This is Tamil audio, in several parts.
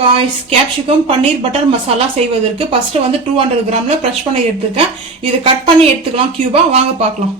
guys, capsicum பன்னீர் பட்டர் மசாலா செய்வதற்கு ஃபர்ஸ்ட் வந்து 200 கிராம்ல பிரஷ் பண்ணி எடுத்துக்கேன். இது கட் பண்ணி எடுத்துக்கலாம் கியூபா. வாங்க பார்க்கலாம்.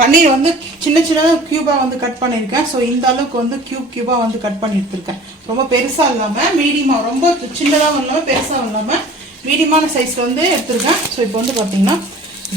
பன்னீர் வந்து சின்ன சின்னதா கியூபா வந்து கட் பண்ணிருக்கேன். சோ இந்த அளவுக்கு வந்து கியூபா வந்து கட் பண்ணி எடுத்துர்க்கேன். ரொம்ப பெருசா இல்லாம மீடியமா, ரொம்ப சின்னதா இல்லாம பெருசா இல்லாம மீடியமான சைஸ்ல வந்து எடுத்துர்க்கேன். சோ இப்போ வந்து பாத்தீங்கன்னா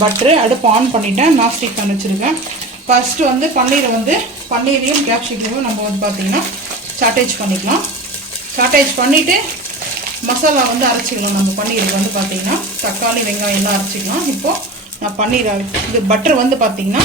பட்டர் அடுப்பு ஆன் பண்ணிட்டேன். நான் ஸ்டிக் பண்ணி வச்சிருக்கேன். ஃபர்ஸ்ட் வந்து பன்னீரையும் கேப்சிகமையும் நம்ம வந்து பாத்தீங்கன்னா சாட்டேஜ் பண்ணிக்கலாம். சாட்டேஜ் பண்ணிட்டு மசாலா வந்து அரைச்சிக்கலாம். நம்ம பன்னீருக்கு வந்து பாத்தீங்கன்னா தக்காளி வெங்காயம் எல்லாம் அரைச்சிக்கலாம். இப்போ நான் பன்னீர் இது பட்டர் வந்து பாத்தீங்கன்னா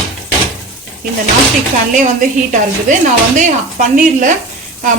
இந்த நான்ஸ்டிக் பேன்லயே வந்து ஹீட்டா இருக்குது. நான் வந்து பன்னீர்ல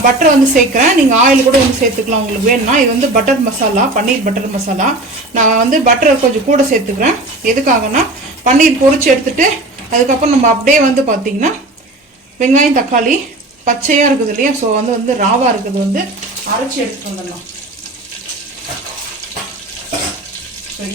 பட்டர் வந்து சேர்க்கிறேன். நீங்க ஆயில் கூட வந்து சேர்த்துக்கலாம் உங்களுக்கு வேணும்னா. இது வந்து பட்டர் மசாலா, பன்னீர் பட்டர் மசாலா. நான் வந்து பட்டர் கொஞ்சம் கூட சேர்த்துக்கிறேன். எதுக்காகனா பன்னீர் பொரிச்சு எடுத்துட்டு அதுக்கப்புறம் நம்ம அப்படியே வந்து பாத்தீங்கன்னா வெங்காயம் தக்காளி பச்சையா இருக்குது இல்லையா, ஸோ வந்து ராவா இருக்குது வந்து அரைச்சி எடுத்து வந்துடலாம்.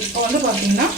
இப்போ வந்து பாத்தீங்கன்னா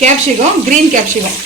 கேப்சிகம், கிரீன் கேப்சிகம்,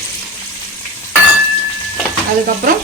அதுக்கப்புறம்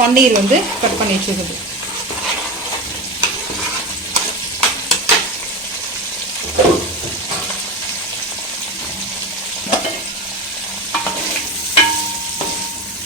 பன்னீர் வந்து கட் பண்ணி வச்சுருக்குது.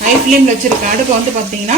ஹை ஃப்ளேம்ல வச்சிருக்கேன். அடுப்பு வந்து பாத்தீங்கன்னா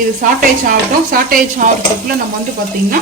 இது சாட்டேஜ் ஆகட்டும். சாட்டேஜ் ஆகிறதுக்குள்ள நம்ம வந்து பாத்தீங்கன்னா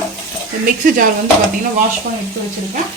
மிக்ஸி ஜார் வந்து பாத்தீங்கன்னா வாஷ் பண்ணி எடுத்து வச்சிருக்கேன்.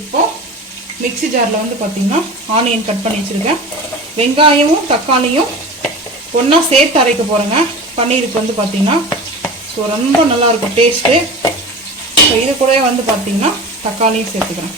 இப்போ மிக்ஸி ஜார்ல வந்து பாத்தீங்கன்னா ஆனியன் கட் பண்ணி வச்சிருக்கேன். வெங்காயமும் தக்காளியும் ஒன்னா சேர்த்து அரைக்க போறேங்க பன்னீருக்கு வந்து பாத்தீங்கன்னா. ஸோ ரொம்ப நல்லா இருக்கும் டேஸ்ட்டு. ஸோ இது கூட வந்து பாத்தீங்கன்னா தக்காளியும் சேர்த்துக்கிறேன்.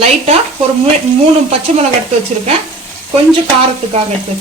லைட்டா ஒரு 3 பச்சை மிளகாய் எடுத்து வச்சிருக்கேன். கொஞ்சம் காரத்துக்காக எடுத்து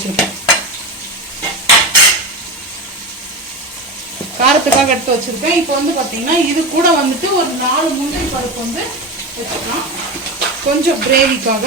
வச்சிருக்கேன். இப்போ வந்து பாத்தீங்கன்னா இது கூட வந்துட்டு ஒரு 4 முந்திரி பருப்பு வந்து வச்சுக்கலாம். கொஞ்சம் கிரேவிக்காக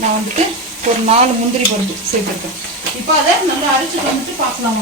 நான் வந்துட்டு ஒரு 4 முந்திரி பருப்பு சேர்த்துருக்கேன். இப்போ அதை நல்லா அரைச்சிட்டு வந்துட்டு பார்க்கலாம்.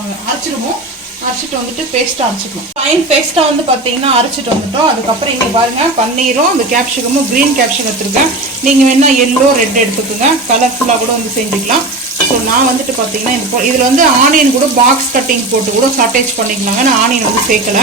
அரைச்சிட்டு வந்துட்டு பேஸ்டா அரைச்சிக்கலாம். ஃபைன் பேஸ்டா வந்து பாத்தீங்கன்னா அரைச்சிட்டு வந்துட்டோம். அதுக்கப்புறம் இங்க பாருங்க பன்னீரும் அந்த கேப்சிகமும் கிரீன் கேப்சிகம் எடுத்துருக்கேன். நீங்க வேணா எல்லோ ரெட் எடுத்துக்கோங்க. கலர்ஃபுல்லா கூட வந்து செஞ்சுக்கலாம். ஸோ நான் வந்துட்டு பாத்தீங்கன்னா இதுல வந்து ஆனியன் கூட பாக்ஸ் கட்டிங் போட்டு கூட சாட்டேஜ் பண்ணிக்கலாங்க. நான் ஆனியன் வந்து சேர்க்கல.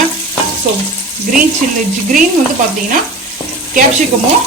ஸோ கிரீன் வந்து பாத்தீங்கன்னா கேப்சிகமும்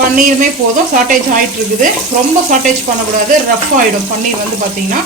பன்னீருமே போதும். சாட்டேஜ் ஆயிட்டு இருக்குது. ரொம்ப சாட்டேஜ் பண்ணக்கூடாது, ரஃப் ஆயிடும் பன்னீர் வந்து பாத்தீங்கன்னா.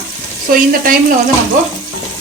ஸோ இந்த டைம்ல வந்து நம்ம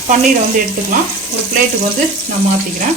பன்னீரை வந்து எடுத்துக்கலாம். ஒரு பிளேட்டுக்கு வந்து நான் மாத்திக்கிறேன்.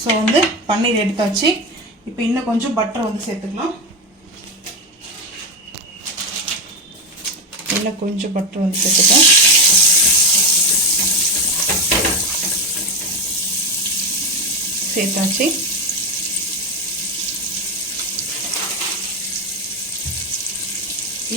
ஸோ வந்து பன்னீர் எடுத்தாச்சு. இப்போ இன்னும் கொஞ்சம் பட்டர் வந்து சேர்த்துக்கலாம். இன்னும் கொஞ்சம் பட்டர் வந்து சேர்த்துக்கலாம். சேர்த்தாச்சு.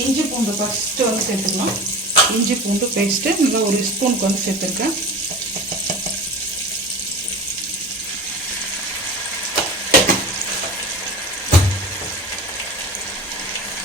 இஞ்சி பூண்டு ஃபர்ஸ்ட் வந்து சேர்த்துக்கலாம். இஞ்சி பூண்டு பேஸ்ட் நல்லா ஒரு ஸ்பூனுக்கு வந்து சேர்த்துருக்கேன்.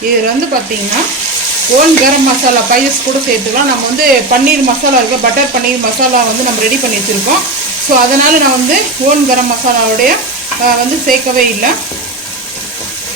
இது வந்து பாத்தீங்கன்னா ஓன் கரம் மசாலா பைஸ் கூட சேர்த்துக்கலாம். நம்ம வந்து பன்னீர் மசாலா இருக்கு, பட்டர் பன்னீர் மசாலா வந்து நம்ம ரெடி பண்ணி வச்சிருக்கோம். ஸோ அதனால நான் வந்து ஓன் கரம் மசாலாவுடைய வந்து சேர்க்கவே இல்லை.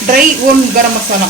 Try own garam masala.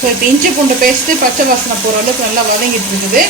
So இப்போ இஞ்சி பூண்டு பேஸ்ட்டு பச்சை வாசனை போகிற அளவுக்கு நல்லா வதங்கிட்டு இருக்குது.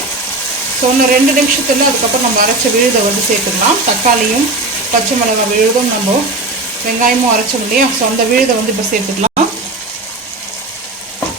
ஸோ இன்னும் 2 நிமிஷத்துல அதுக்கப்புறம் நம்ம அரைச்ச விழுதை வந்து சேர்த்துக்கலாம். தக்காளியும் பச்சை மிளகாய் விழுதும் நம்ம வெங்காயமும் அரைச்சோம் இல்லையா, ஸோ அந்த விழுதை வந்து இப்போ சேர்த்துக்கலாம்.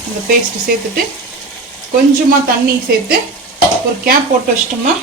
இந்த பேஸ்ட்டு சேர்த்துட்டு கொஞ்சமாக தண்ணி சேர்த்து ஒரு கேப் போட்டு வச்சிட்டோம்னா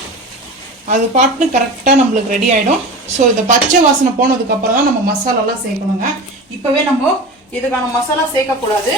அது பாட்டுன்னு கரெக்டாக நம்மளுக்கு ரெடி ஆகிடும். ஸோ இந்த பச்சை வாசனை போனதுக்கப்புறம் தான் நம்ம மசாலாலாம் சேர்க்கணுங்க. இப்போவே நம்ம இதுக்கான மசாலா சேர்க்கக்கூடாது.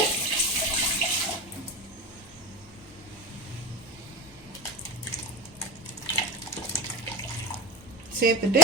சேர்த்துட்டு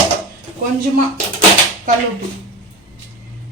கொஞ்சமாக கல் உப்பு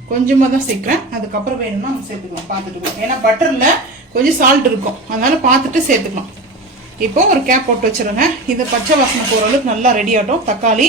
கொஞ்சமாக தான் சேர்க்குறேன். அதுக்கப்புறம் வேணும்னா நம்ம சேர்த்துக்கலாம், பார்த்துட்டு. ஏன்னா பட்டரில் கொஞ்சம் சால்ட் இருக்கும், அதனால பார்த்துட்டு சேர்த்துக்கலாம். இப்போ ஒரு கேப் போட்டு வச்சுருங்க. இது பச்சை வாசனை போகிற அளவுக்கு நல்லா ரெடி ஆகட்டும். தக்காளி,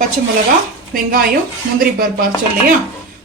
பச்சை மிளகாய், வெங்காயம், முந்திரி பருப்பு அரைச்சோம் இல்லையா,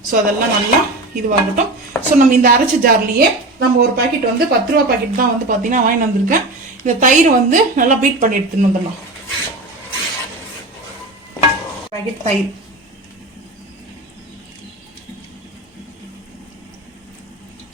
ஸோ அதெல்லாம் நல்லா இதுவாகட்டும். ஸோ நம்ம இந்த அரைச்ச ஜார்லேயே நம்ம ஒரு பாக்கெட் வந்து 10 ரூபா பாக்கெட் தான் வந்து பார்த்தீங்கன்னா வாங்கி வந்திருக்கேன். இந்த தயிர் வந்து நல்லா பீட் பண்ணி எடுத்துன்னு வந்துடலாம். பாக்கெட் தயிர்,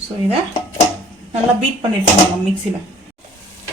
ஸோ இதை நல்லா பீட் பண்ணி எடுத்துக்கலாம் மிக்சியில்.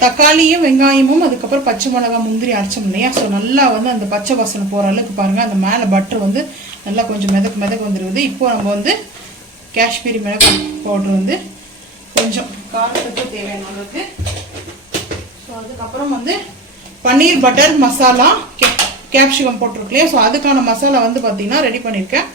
தக்காளியும் வெங்காயமும் அதுக்கப்புறம் பச்சை மிளகாய் முந்திரி அரைச்சோம் இல்லையா, ஸோ நல்லா வந்து அந்த பச்சை வாசனை போகிற அளவுக்கு பாருங்கள். அந்த மேலே பட்டர் வந்து நல்லா கொஞ்சம் மிதக்கு வந்துருக்குது. இப்போ நம்ம வந்து காஷ்மீரி மிளகாய் பவுட்ரு வந்து கொஞ்சம் காரத்துக்கு தேவையான அளவுக்கு. ஸோ அதுக்கப்புறம் வந்து பன்னீர் பட்டர் மசாலா கேப்சிகம் போட்டிருக்கு இல்லையா, ஸோ அதுக்கான மசாலா வந்து பார்த்தீங்கன்னா ரெடி பண்ணியிருக்கேன்.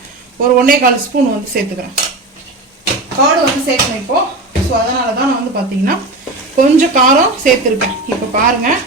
ஒரு 1.25 ஸ்பூன் வந்து சேர்த்துக்கிறேன். கார்டு வந்து சேர்க்கணும் இப்போ. ஸோ அதனால தான் நான் வந்து பார்த்தீங்கன்னா கொஞ்சம் காரம் சேர்த்துருக்கேன். இப்போ பாருங்கள்,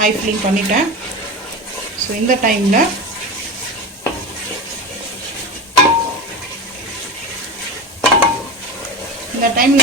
ஹை ஃப்ளேம் பண்ணிட்டேன். ஸோ இந்த டைமில்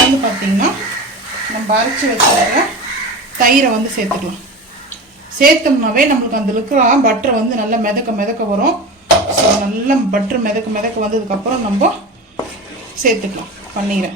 வந்து பார்த்தீங்கன்னா நம்ம அரைச்சி வச்சுருக்க தயிரை வந்து சேர்த்துக்கலாம். சேர்த்தோம்னாவே நம்மளுக்கு அந்த இருக்கிற பட்டர் வந்து நல்லா மிதக்க வரும். ஸோ நல்லா பட்டர் மிதக்க வந்ததுக்கப்புறம் நம்ம சேர்த்துக்கலாம் பன்னீரை.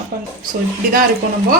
அப்போ ஸோ இப்படி தான் இருக்கும். நம்ம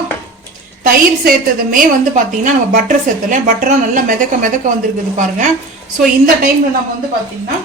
தயிர் சேர்த்ததுமே வந்து பார்த்தீங்கன்னா நம்ம பட்டர் சேர்த்தல, பட்டராக நல்லா மிதக்க வந்துருக்குது பாருங்கள். ஸோ இந்த டைமில் நம்ம வந்து பார்த்தீங்கன்னா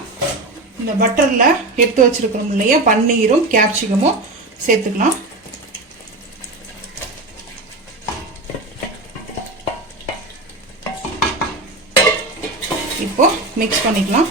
இந்த பட்டரில் எடுத்து வச்சுருக்கணும் இல்லையா, பன்னீரும் கேப்சிகமும் சேர்த்துக்கலாம். இப்போ மிக்ஸ் பண்ணிக்கலாம்.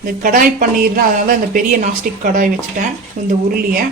இந்த கடாய் பன்னீர், அதனால இந்த பெரிய நாஸ்டிக் கடாய் வச்சுட்டேன் இந்த உருளியை.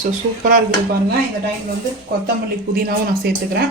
ஸோ சூப்பராக இருக்குது பாருங்கள். இந்த டைமில் வந்து கொத்தமல்லி புதினாவும் நான் சேர்த்துக்கிறேன்.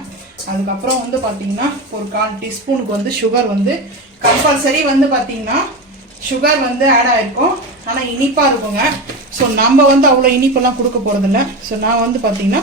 அதுக்கப்புறம் வந்து பார்த்தீங்கன்னா ஒரு 1/4 டீஸ்பூனுக்கு வந்து சுகர் வந்து கம்பல்சரி வந்து பார்த்தீங்கன்னா சுகர் வந்து ஆட் ஆகிருக்கும். ஆனால் இனிப்பாக இருக்குங்க. ஸோ நம்ம வந்து அவ்வளோ இனிப்பெல்லாம் கொடுக்க போகிறதில்ல. ஸோ நான் வந்து பார்த்தீங்கன்னா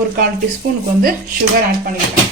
ஒரு 1/4 டீஸ்பூனுக்கு வந்து சுகர் ஆட் பண்ணியிருக்கேன்.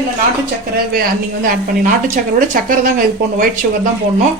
இல்லை நாட்டு சக்கரை நீங்கள் வந்து ஆட் பண்ணி, நாட்டு சக்கரோட சக்கரை தாங்க இது போடணும், ஒயிட் சுகர் தான் போடணும்.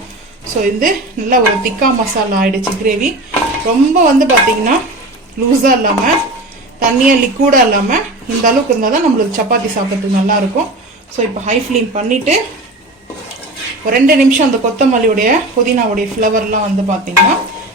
ஸோ இது நல்லா ஒரு திக்கா மசாலா ஆகிடுச்சு கிரேவி. ரொம்ப வந்து பார்த்தீங்கன்னா லூஸாக இல்லாமல் தண்ணியாக லிக்விடாக இல்லாமல் இந்த அளவுக்கு இருந்தால் தான் நம்மளுக்கு சப்பாத்தி சாப்பிட்றதுக்கு நல்லாயிருக்கும். ஸோ இப்போ ஹை ஃப்ளேம் பண்ணிவிட்டு ஒரு 2 நிமிஷம் அந்த கொத்தமல்லியுடைய புதினாவுடைய ஃப்ளவர்லாம் வந்து பார்த்தீங்கன்னா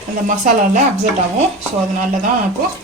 அந்த மசாலாவில் அப்செட் ஆகும். ஸோ அதனால தான் நான் இப்போது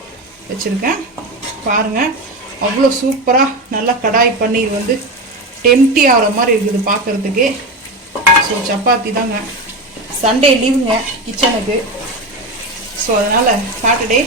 வச்சுருக்கேன். பாருங்கள், அவ்வளோ சூப்பராக நல்லா கடாய் பன்னீர் வந்து டெம்ப்டி ஆகிற மாதிரி இருக்குது பார்க்குறதுக்கு. ஸோ சப்பாத்தி தாங்க. சண்டே லீவுங்க கிச்சனுக்கு. ஸோ அதனால் சாட்டர்டே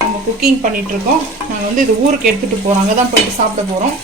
நம்ம குக்கிங் பண்ணிகிட்ருக்கோம். நாங்கள் வந்து இது ஊருக்கு எடுத்துகிட்டு போகிறோம், அங்கே தான் போயிட்டு சாப்பிட போகிறோம்.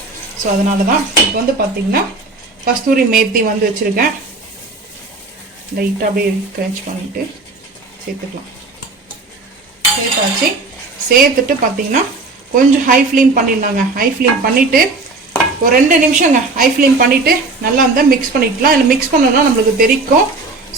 ஸோ அதனால தான் இப்போ வந்து பார்த்திங்கன்னா கஸ்தூரி மேத்தி வந்து வச்சுருக்கேன். லைட்டாக அப்படியே கிரன்ச் பண்ணிவிட்டு சேர்த்துக்கலாம். சேர்த்தாச்சு. சேர்த்துட்டு பார்த்திங்கன்னா கொஞ்சம் ஹை ஃப்ளேம் பண்ணிடலாங்க. ஹை ஃப்ளேம் பண்ணிவிட்டு ஒரு 2 நிமிஷங்க ஹை ஃப்ளேம் பண்ணிவிட்டு நல்லா இருந்தால் மிக்ஸ் பண்ணிக்கலாம். இல்லை மிக்ஸ் பண்ணோன்னா நம்மளுக்கு தெரிக்கும்.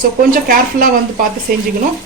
ஸோ கொஞ்சம் கேர்ஃபுல்லாக வந்து பார்த்து செஞ்சுக்கணும்.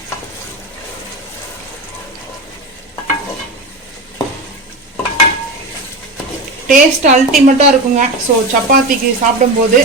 டேஸ்ட் அல்டிமேட்டாக இருக்குங்க. ஸோ சப்பாத்திக்கு சாப்பிடும்போது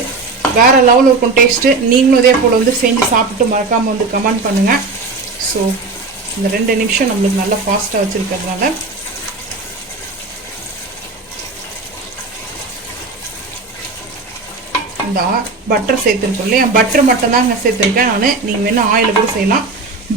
வேறு லெவலில் இருக்கும் டேஸ்ட்டு. நீங்களும் இதே போல் வந்து செஞ்சு சாப்பிட்டு மறக்காமல் வந்து கமெண்ட் பண்ணுங்கள். ஸோ இந்த 2 நிமிஷம் நம்மளுக்கு நல்லா ஃபாஸ்ட்டாக வச்சுருக்கிறதுனால இந்த பட்டர் சேர்த்துருக்கோம் இல்லையா, பட்டர் மட்டும் தாங்க சேர்த்துருக்கேன் நான். நீங்கள் வேணால் ஆயில் கூட செய்யலாம்.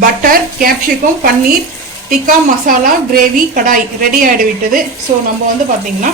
பட்டர், கேப்சிகம், பன்னீர், டிக்கா மசாலா கிரேவி கடாய் ரெடி ஆகிட விட்டது. ஸோ நம்ம வந்து பார்த்திங்கன்னா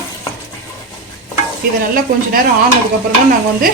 இதை நல்லா கொஞ்சம் நேரம் ஆனதுக்கப்புறம் தான் நாங்கள் வந்து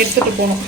எடுத்துகிட்டு போனோம்.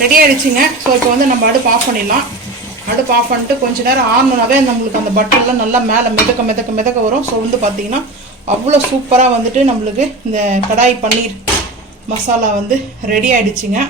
ரெடி ஆகிடுச்சிங்க. ஸோ இப்போ வந்து நம்ம அடுப்பு ஆஃப் பண்ணிடலாம். அடுப்பு ஆஃப் பண்ணிட்டு கொஞ்சம் நேரம் ஆனோனாவே நம்மளுக்கு அந்த பட்டர்லாம் நல்லா மேலே மிதக்க வரும். ஸோ வந்து பார்த்திங்கன்னா அவ்வளோ சூப்பராக வந்துட்டு நம்மளுக்கு இந்த கடாய் பன்னீர் மசாலா வந்து ரெடி ஆகிடுச்சிங்க.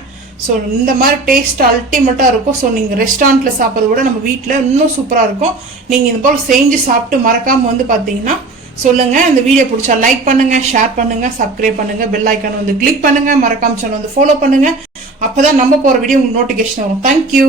ஸோ இந்த மாதிரி டேஸ்ட் அல்டிமேட்டாக இருக்கும். ஸோ நீங்கள் ரெஸ்டாரண்ட்டில் சாப்பிட்றத விட நம்ம வீட்டில் இன்னும் சூப்பராக இருக்கும். நீங்கள் இது போல் செஞ்சு சாப்பிட்டு மறக்காமல் வந்து பார்த்தீங்கன்னா சொல்லுங்கள். இந்த வீடியோ பிடிச்சா லைக் பண்ணுங்கள், ஷேர் பண்ணுங்கள், சப்ஸ்கிரைப் பண்ணுங்கள், பெல் ஐக்கானை வந்து கிளிக் பண்ணுங்கள், மறக்காம சேனல் வந்து ஃபாலோ பண்ணுங்கள். அப்போ தான் நம்ம போகிற வீடியோ உங்களுக்கு நோட்டிஃபிகேஷன் வரும். தேங்க்யூ.